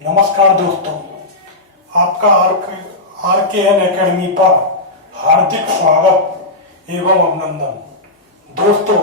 नमस्कार दोस्तों, आपका आर के एन अकेडमी पर हार्दिक स्वागत एवं अभिनंदन। दोस्तों,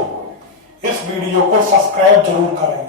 इस वीडियो को सब्सक्राइब जरूर करें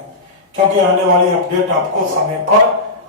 क्योंकि आने वाली अपडेट आपको समय पर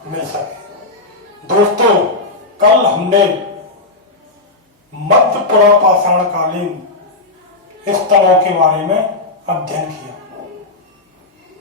मिल सके। दोस्तों, कल हमने मध्य पुरापाषाण कालीन स्थलों के बारे में अध्ययन किया।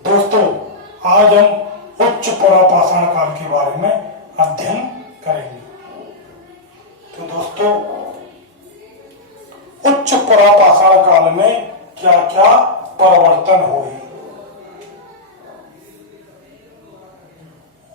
दोस्तों, आज हम उच्च पुरापाषाण काल के बारे में अध्ययन करेंगे। तो दोस्तों, उच्च पुरापाषाण काल में क्या क्या परिवर्तन हुए।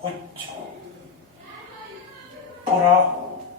उच्च पुरापाषाण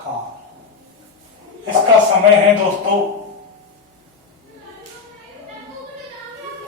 काल, इसका समय है दोस्तों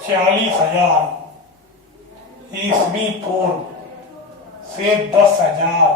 40,000 ईस्वी पूर्व से 10,000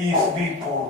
ईस्वी पूर्व।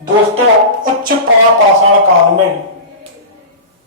दोस्तों, उच्च पुरापाषाण काल में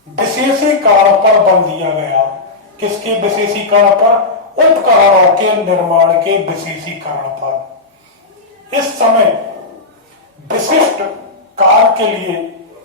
विशेषीकरण पर बल दिया गया। किसके विशेषीकरण पर? उपकरणों के निर्माण के विशेषीकरण पर। इस समय विशिष्ट कार्य के लिए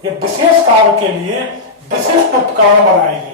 या विशेष कार्य के लिए विशिष्ट उपकरण बनाए गए।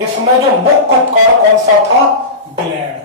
इसमें जो मुख्य उपकरण कौन सा था? ब्लेड।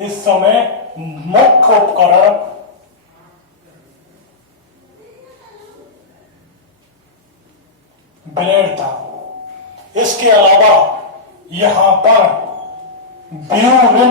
इस समय मुख्य उपकरण ब्लेड था। इसके अलावा यहां पर ब्यूरिन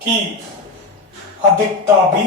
की अधिकता भी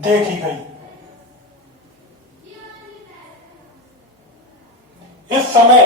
देखी गई। इस समय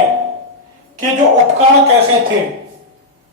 के जो उपकरण कैसे थे?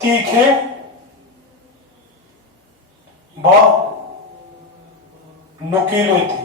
तीखे व नुकीले थे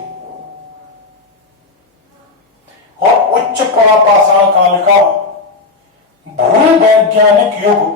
और उच्च पुरापाषाण काल का भूवैज्ञानिक युग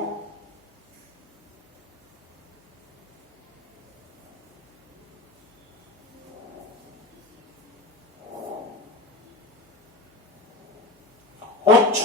उच्च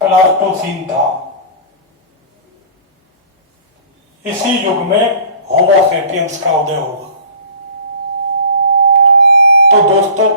प्लास्टोसीन था। इसी युग में होमो सेपियंस का उदय होगा। तो दोस्तों,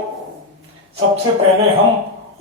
सबसे पहले हम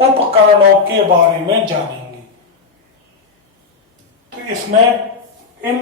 उपकरणों के बारे में जानेंगे। तो इसमें इन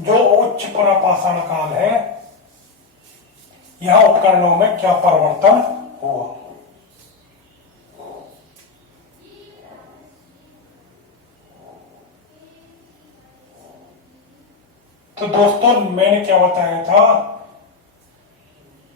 जो उच्च पुरापाषाण काल है, यह उपकरणों में क्या परिवर्तन हुआ। तो दोस्तों, मैंने क्या बताया था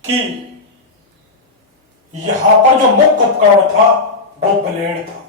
कि यहां पर जो मुख्य उपकरण था वो ब्लेड था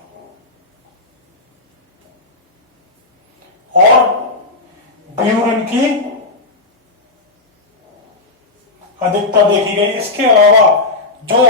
और ब्यूरिन की अधिकता देखी गई। इसके अलावा जो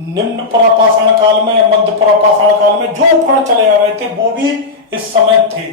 निम्न पुरापाषाण काल में या मध्य पुरापाषाण काल में जो उपकरण चले आ रहे थे वो भी इस समय थे,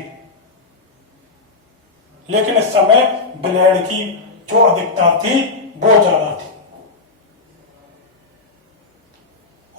लेकिन इस समय ब्लेड की जो अधिकता थी वो ज्यादा थी।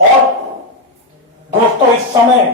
और दोस्तों, इस समय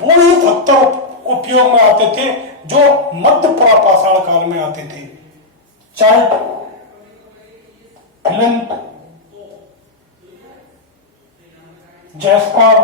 वो ही पत्थर उपयोग में आते थे जो मध्य पुरापाषाण काल में आते थे। चार्ट, फ्लिंट, जैस्पर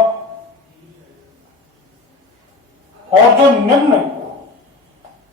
और जो निम्न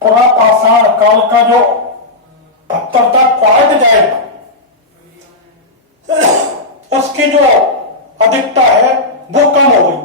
पुरापाषाण काल का जो पत्थर था क्वार्टजाइट, उसकी जो अधिकता है वो कम हो गई।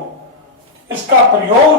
इसका प्रयोग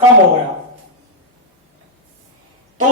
कम हो गया। तो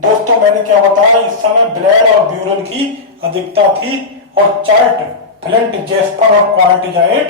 दोस्तों, मैंने क्या बताया? इस समय ब्लेड और ब्यूरिन की अधिकता थी और चार्ट, फ्लिंट, जैस्पर और क्वार्टजाइट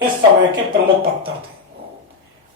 इस समय के प्रमुख पत्थर थे।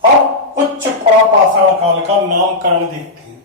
अब उच्च पुरापाषाण काल का नामकरण देखते हैं।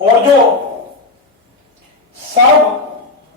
और जो सर्वप्रथम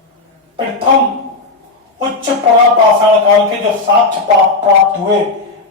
उच्च पुरापाषाण काल के जो साक्ष्य प्राप्त हुए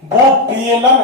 वो बेलन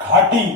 घाटी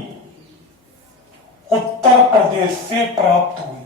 उत्तर प्रदेश से प्राप्त हुई।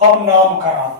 अब नामकरण।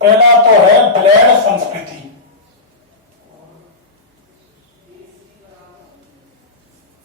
पहला तो है ब्लेड संस्कृति।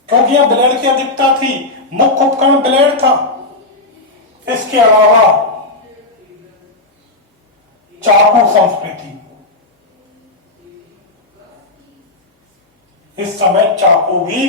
क्योंकि यह ब्लेड की अधिकता थी, मुख्य उपकरण ब्लेड था। इसके अलावा चाकू संस्कृति। इस समय चाकू भी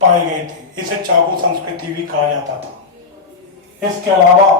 पाए गए थे, इसे चाकू संस्कृति भी कहा जाता था। इसके अलावा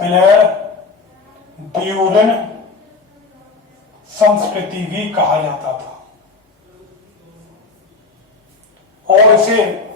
ब्लेड ब्यूरन संस्कृति भी कहा जाता था और इसे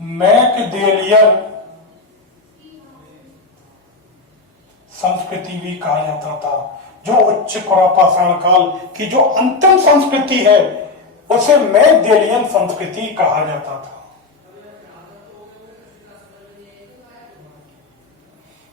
मैकडेलियन संस्कृति भी कहा जाता था। जो उच्च पुरापाषाण काल की जो अंतिम संस्कृति है उसे मैकडेलियन संस्कृति कहा जाता था।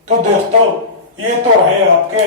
तो दोस्तों, ये तो रहे आपके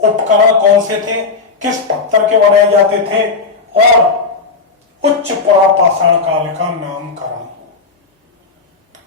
उपकरण कौन से थे, किस पत्थर के बनाए जाते थे और उच्च पुरापाषाण काल का नामकरण।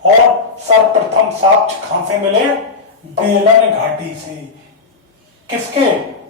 और सर्वप्रथम साक्ष्य कहां से मिले? बेलन घाटी से। किसके?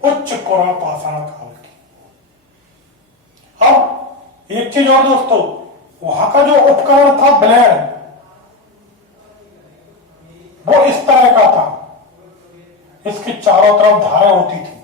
उच्च पुरापाषाण काल के। अब एक चीज और दोस्तों, वहां का जो उपकरण था ब्लेड, वो इस तरह का था। इसकी चारों तरफ धारें होती थी,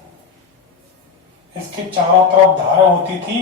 इसकी चारों तरफ धारें होती थी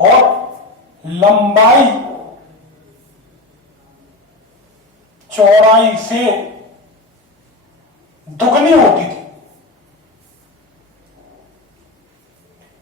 और लंबाई चौड़ाई से दुगनी होती थी।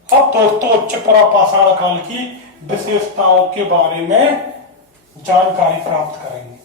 अब दोस्तों, उच्च पुरापाषाण काल की विशेषताओं के बारे में जानकारी प्राप्त करेंगे।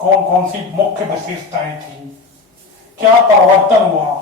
कौन कौन सी मुख्य विशेषताएं थी, क्या परिवर्तन हुआ।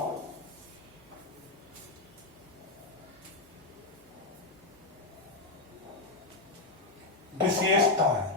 विशेषताएं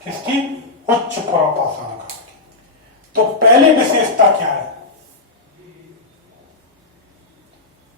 किसकी? उच्च पुरापाषाण काल की। तो पहली विशेषता क्या है?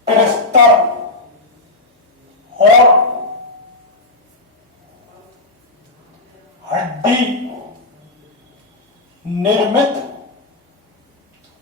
प्रस्तर और हड्डी निर्मित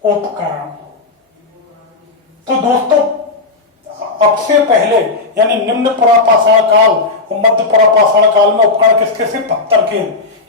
उपकरण। तो दोस्तों, अब से पहले यानी निम्न पुरापाषाण काल और मध्य पुरापाषाण काल में उपकरण किसके से? पत्थर के।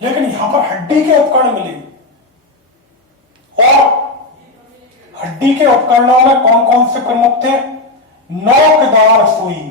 लेकिन यहां पर हड्डी के उपकरण मिले। और हड्डी के उपकरणों में कौन कौन से प्रमुख थे? नोकदार सुई,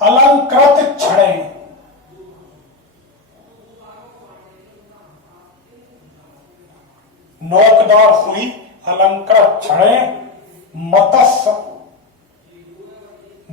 अलंकृत छड़े, नोकदार सुई, अलंकृत छड़े, मत्स्य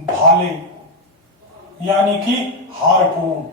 भाले यानी कि हार्पून,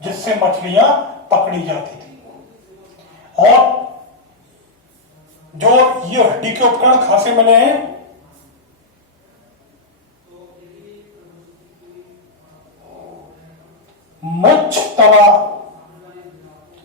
जिससे मछलियां पकड़ी जाती थी। और जो ये हड्डी के उपकरण कहां से मिले हैं? मुच्छतला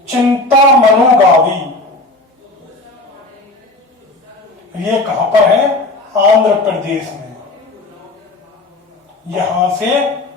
चिंतामनुगावी। ये कहां पर है? आंध्र प्रदेश में। यहां से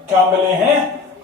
क्या मिले हैं?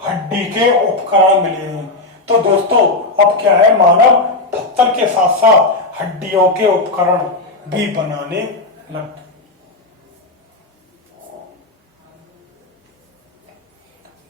हड्डी के उपकरण मिले हैं। तो दोस्तों, अब क्या है, मानव पत्थर के साथ साथ हड्डियों के उपकरण भी बनाने लग गए।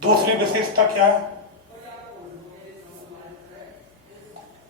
दूसरी विशेषता क्या है?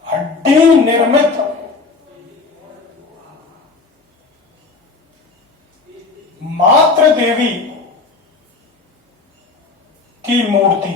हड्डी निर्मित मातृ देवी की मूर्ति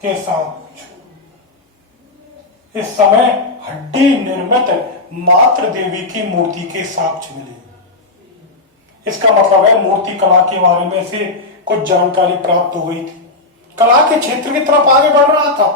के साथ इस समय हड्डी निर्मित मातृ देवी की मूर्ति के साक्ष्य मिले। इसका मतलब है मूर्ति कला के बारे में से कुछ जानकारी प्राप्त हो गई थी। कला के क्षेत्र की तरफ आगे बढ़ रहा था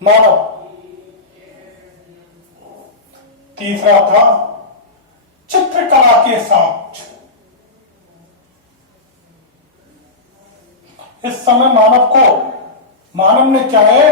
मानव। तीसरा था चित्रकला के साक्ष्य। इस समय मानव ने क्या है,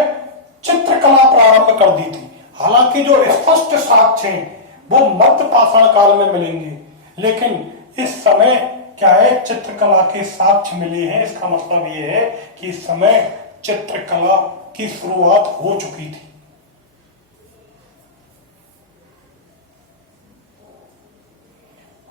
चित्रकला प्रारंभ कर दी थी। हालांकि जो स्पष्ट साक्ष्य हैं वो मध्य पाषाण काल में मिलेंगे, लेकिन इस समय क्या है, चित्रकला के साक्ष्य मिले हैं। इसका मतलब ये है कि इस समय चित्रकला की शुरुआत हो चुकी थी।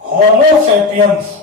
होमो सेपियंस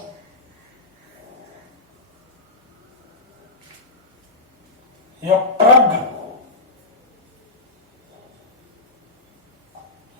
या प्रज्ञ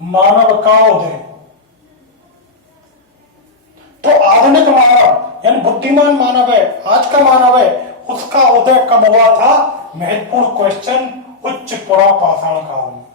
मानव का उदय। तो आधुनिक मानव यानी बुद्धिमान मानव है, आज का मानव है, उसका उदय कब हुआ था? महत्वपूर्ण क्वेश्चन, उच्च पुरा पाषाण काल में।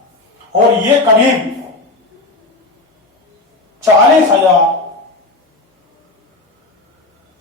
और ये करीब 40,000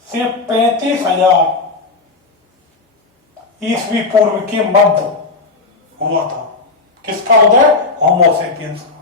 से 35,000 ईस्वी पूर्व के मध्य हुआ था। किसका उदय? होमो सेपियंस का।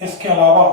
इसके अलावा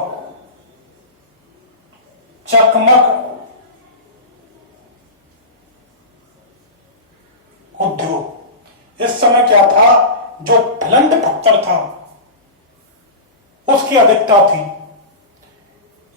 चकमक उद्योग, इस समय क्या था, जो फिलंट पत्थर था उसकी अधिकता थी।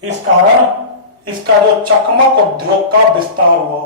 इस कारण इसका जो चकमक उद्योग का विस्तार हुआ।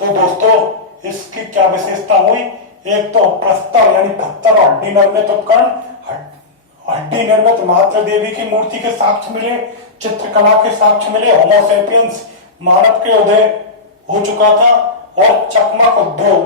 तो दोस्तों इसकी क्या विशेषता हुई? एक तो प्रस्तर यानी पत्थर और हड्डी निर्मित उपकरण, हड्डी निर्मित मातृ देवी की मूर्ति के साक्ष्य मिले, चित्रकला के साक्ष्य मिले, होमो सेपियंस मानव के उदय हो चुका था, और चकमक उद्योग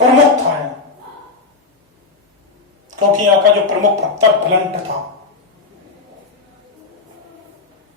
प्रमुख था, क्योंकि यहां का जो प्रमुख पत्थर फिलंट था।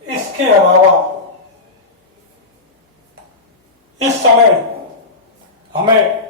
इसके अलावा इस समय हमें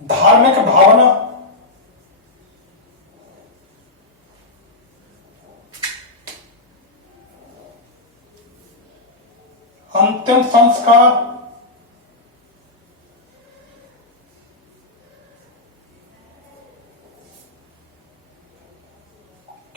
धार्मिक भावना, अंतिम संस्कार,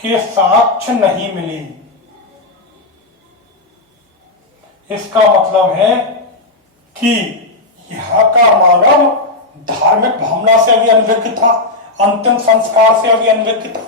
के साक्ष्य नहीं मिले। इसका मतलब है कि यहां का मानव धार्मिक भावना से भी अनभिज्ञ था, अंतिम संस्कार से भी अनभिज्ञ था।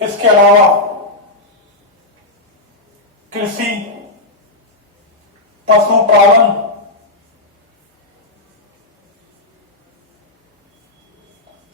इसके अलावा कृषि, पशुपालन,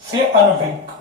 से अनभिज्ञ,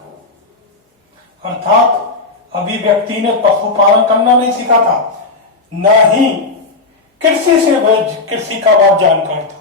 अर्थात अभी व्यक्ति ने पशुपालन करना नहीं सीखा था, न ही कृषि का वह जानकार था।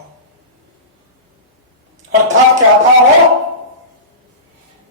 अर्थात क्या था वो?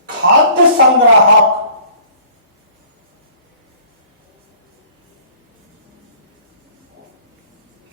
खाद्य संग्राहक,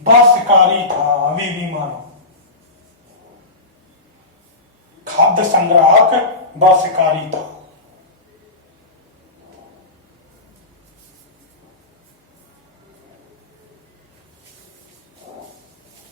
वह शिकारी था। अभी भी मानो खाद्य संग्राहक वह शिकारी था।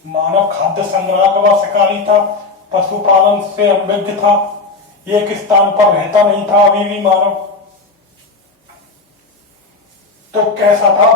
मानव खाद्य संग्राहक व शिकारी था, पशुपालन से अनभिज्ञ था, एक स्थान पर रहता नहीं था अभी भी मानव। तो कैसा था?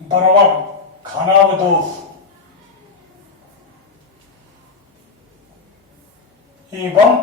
बर्बर, खाना विदोष एवं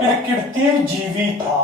प्रकृति जीवी था।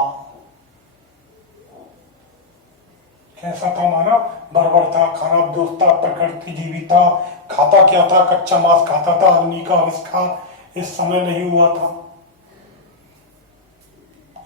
कैसा था मानव? बर्बर था, खाना विदोष था, प्रकृति जीवी था। खाता क्या था? कच्चा मांस खाता था, अग्नि का आविष्कार इस समय नहीं हुआ था।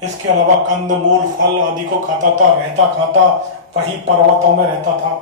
इसके अलावा कंद मूल फल आदि को खाता था, रहता खाता वही पर्वतों में रहता था,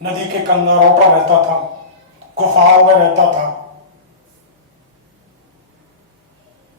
नदी के किनारों पर रहता था, गुफाओं में रहता था।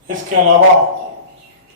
इसके अलावा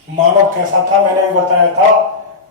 मानव कैसा था? मैंने भी बताया था,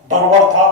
बर्बर था।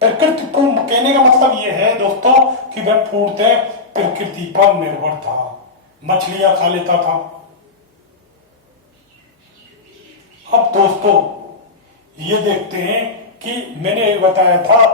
प्रकृति कहने का मतलब यह है दोस्तों कि वह पूर्णतः प्रकृति पर निर्भर था। मछलियां खा लेता था। अब दोस्तों ये देखते हैं कि मैंने बताया था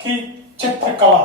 कि चित्रकला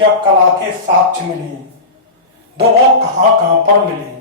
या कला के साक्ष्य मिले, तो वो कहां कहां पर मिले।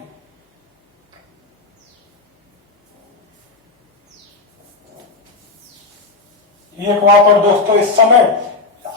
एक बात और दोस्तों, इस समय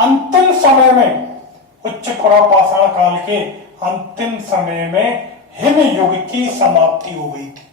अंतिम समय में उच्च पुरापाषाण काल के अंतिम समय में हिमयुग की समाप्ति हो गई थी।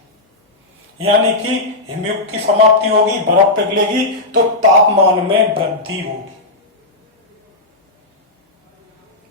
यानी कि हिमयुग की समाप्ति होगी, बर्फ पिघलेगी तो तापमान में वृद्धि होगी,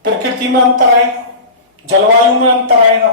प्रकृति में अंतर आएगा, जलवायु में अंतर आएगा।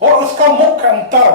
और उसका मुख्य अंतर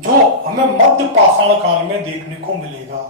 जो हमें मध्य पाषाण काल में देखने को मिलेगा,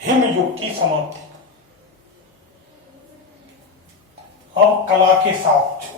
हिमयुग की समाप्ति। अब कला के साक्ष्य।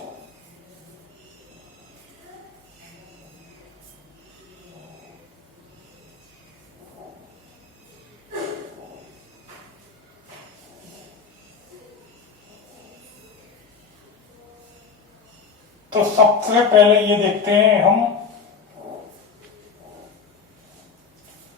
तो सबसे पहले ये देखते हैं हम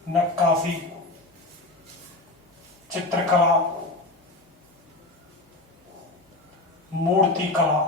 नक्काशी, चित्रकला, मूर्ति कला।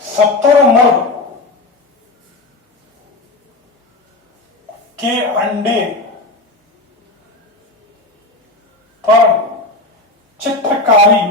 शुतुरमुर्ग के अंडे पर चित्रकारी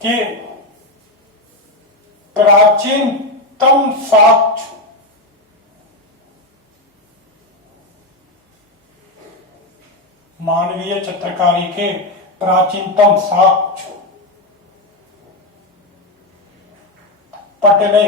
के प्राचीनतम साक्ष्य मानवीय चित्रकारी के प्राचीनतम साक्ष्य पटने,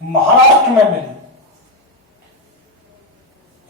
महाराष्ट्र में मिली।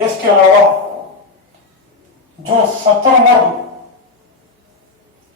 इसके अलावा जो शुतुरमुर्ग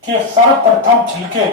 के सर्वप्रथम छिलके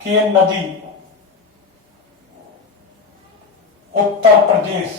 के नदी उत्तर प्रदेश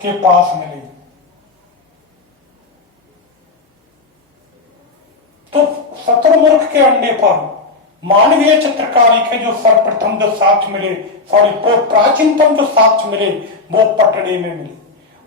के पास मिली। तो शुतुरमुर्ग के अंडे पर मानवीय चित्रकारी के जो सर्वप्रथम जो साक्ष्य मिले, वो प्राचीनतम जो साक्ष्य मिले वो पटने में मिले।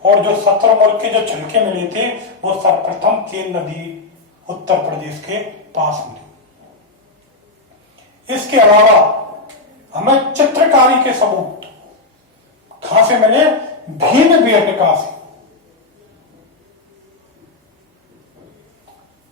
और जो शुतुरमुर्ग के जो छिलके मिले थे वो सर्वप्रथम केन नदी उत्तर प्रदेश के पास मिले। इसके अलावा हमें चित्रकारी के सबूत कहां से मिले? भीमबेटका से।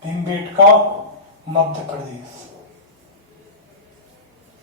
भीमबेटका मध्य प्रदेश।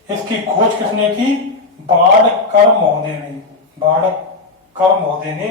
इसकी खोज किसने की? बाड़कर महोदय ने। बाड़कर महोदय ने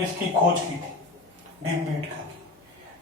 इसकी खोज की थी, भीमबेटका की।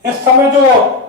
इस समय जो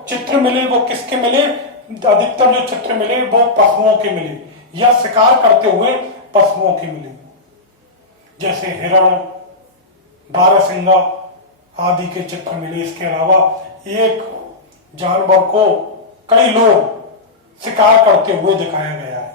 चित्र मिले वो किसके मिले? अधिकतर जो चित्र मिले वो पशुओं के मिले या शिकार करते हुए पशुओं के मिले, जैसे हिरण, बारहसिंगा आदि के चित्र मिले। इसके अलावा एक जानवर को कई लोग शिकार करते हुए दिखाया गया है।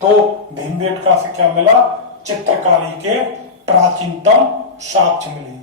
तो भीमबेटका से क्या मिला? चित्रकारी के प्राचीनतम साक्ष्य मिले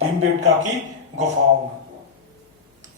भीमबेटका की गुफाओं में।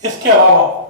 इसके अलावा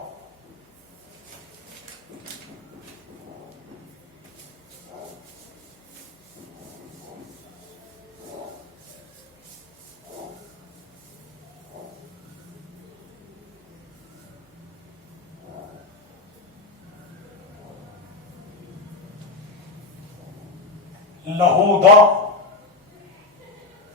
लहूदा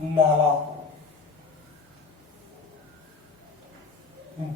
नाला,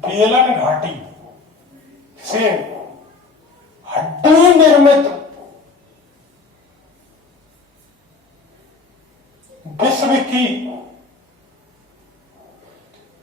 बेलन घाटी से हड्डी निर्मित विश्व की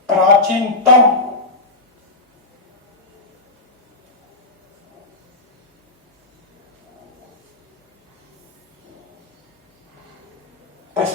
प्राचीनतम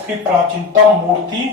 उसकी प्राचीनतम मूर्ति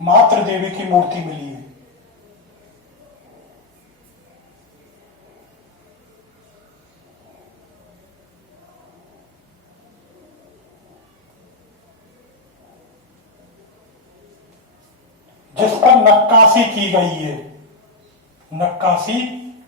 मातृ देवी की मूर्ति मिली है। जिस पर नक्काशी की गई है, नक्काशी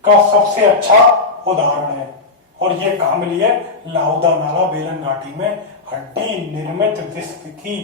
का सबसे अच्छा उदाहरण है। और ये कहां मिली है? लाउदा नाला बेलन घाटी में हड्डी निर्मित विश्व की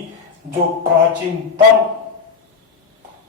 जो प्राचीनतम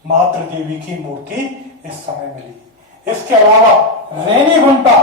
मातृ देवी की मूर्ति इस समय मिली। इसके अलावा रेनीगुंटा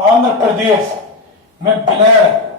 आंध्र प्रदेश में ब्लेड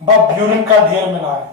व ब्यूरिन का ढेर मिला है।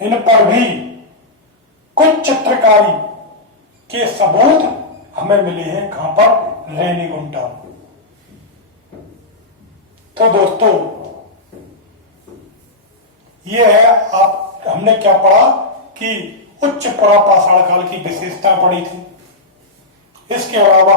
इन पर भी कुछ चित्रकारी के सबूत हमें मिले हैं। कहां पर? रेनीगुंटा। तो दोस्तों, ये है, आप हमने क्या पढ़ा कि उच्च पुरापाषाण काल की विशेषता पढ़ी थी। इसके अलावा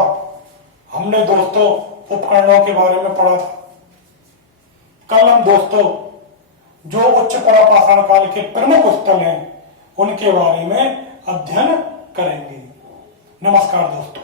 हमने दोस्तों उपकरणों के बारे में पढ़ा था। कल हम दोस्तों जो उच्च पुरापाषाण काल के प्रमुख स्थल हैं उनके बारे में अध्ययन करेंगे। नमस्कार दोस्तों।